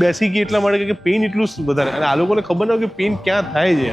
બેસી ગઈ એટલા માટે કે પેઇન એટલું વધારે, અને આ લોકોને ખબર ન હોય કે પેઇન ક્યાં થાય છે.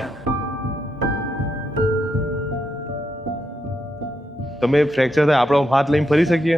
તમે ફ્રેક્ચર થાય આપણો હાથ લઈને ફરી શકીએ,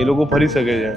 એ લોકો ફરી શકે છે.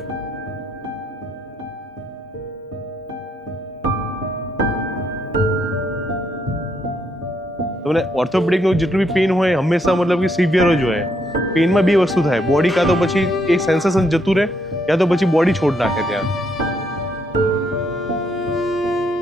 તમને ઓર્થોપેડિકનું જેટલું બી પેઇન હોય હંમેશા મતલબ કે સિવિયર જ હોય. પેઇનમાં બે વસ્તુ થાય, બોડી કાં તો પછી એ સેન્સેશન જતું રહે, યા તો પછી બોડી છોડ નાખે ત્યાં.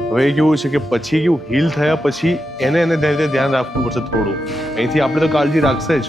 હવે કેવું છે કે પછી કેવું હીલ થયા પછી એને ધ્યાન રાખવું પડશે થોડું. અહીંથી આપણે તો કાળજી રાખશે જ,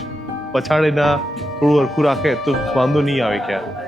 પછાડે ના થોડું હરખું રાખે તો વાંધો નહીં આવે ક્યાં.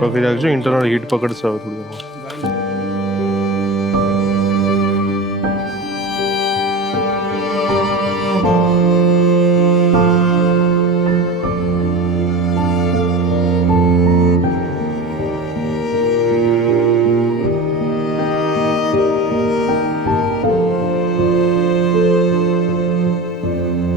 પકડી રાખજો, ઇન્ટરનલ હીટ પકડશે હવે થોડું.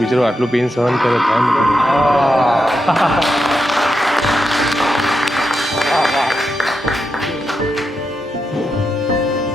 બિચારો આટલું પેઇન સહન કરે,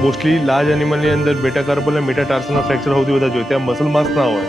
મોસ્ટલી લાર્જ એનિમલની અંદર મેટાકાર્પલ અને મેટાટાર્સલના ફ્રેક્ચર સૌથી વધારે જોઈએ. ત્યાં મસલ માસ ના હોય,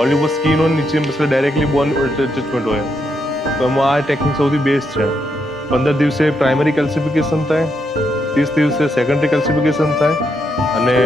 ઓનલી બસ સ્કિન હોય, નીચે મસલ ડાયરેક્ટલી બોન ટચમેન્ટ હોય. તો એમાં આ ટેકનિક સૌથી બેસ્ટ છે. 15 દિવસે પ્રાઇમરી કેલ્સિફિકેશન થાય, 30 દિવસે સેકન્ડરી કેલ્સિફિકેશન થાય, અને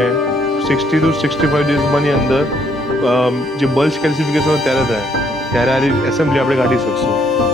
60 to 65 ડેઝમાંની અંદર જે બલ્જ કેલ્સિફિકેશન ત્યારે થાય, ત્યારે આ એસેમ્બલી આપણે કાઢી શકશું.